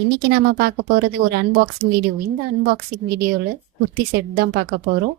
இன்னைக்கு நம்ம பார்க்க போகிறது ஒரு அன்பாக்சிங் வீடியோ. இந்த அன்பாக்சிங் வீடியோவில் குர்த்தி செட் தான் பார்க்க போகிறோம்.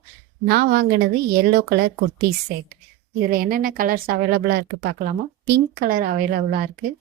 நான் வாங்கினது எல்லோ கலர் குர்த்தி செட். இதில் என்னென்ன கலர்ஸ் அவைலபிளாக இருக்குது பார்க்கலாமா? பிங்க் கலர் அவைலபிளாக இருக்குது,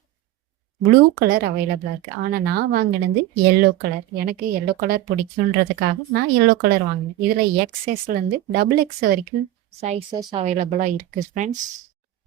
ப்ளூ கலர் அவைலபிளாக இருக்குது. ஆனால் நான் வாங்கினது எல்லோ கலர். எனக்கு எல்லோ கலர் பிடிக்குன்றதுக்காக நான் எல்லோ கலர் வாங்கினேன். இதில் எக்ஸ்எஸ்லேருந்து டபுள் எக்ஸ் வரைக்கும் சைஸஸ் அவைலபிளாக இருக்குது ஃப்ரெண்ட்ஸ்.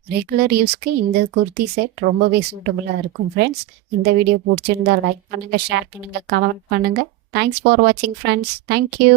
ரெகுலர் யூஸ்க்கு இந்த குர்த்தி செட் ரொம்பவே சூட்டபுளாக இருக்கும் ஃப்ரெண்ட்ஸ். இந்த வீடியோ பிடிச்சிருந்தா லைக் பண்ணுங்கள், ஷேர் பண்ணுங்கள், கமெண்ட் பண்ணுங்கள். தேங்க்ஸ் ஃபார் வாட்சிங் ஃப்ரெண்ட்ஸ். தேங்க்யூ.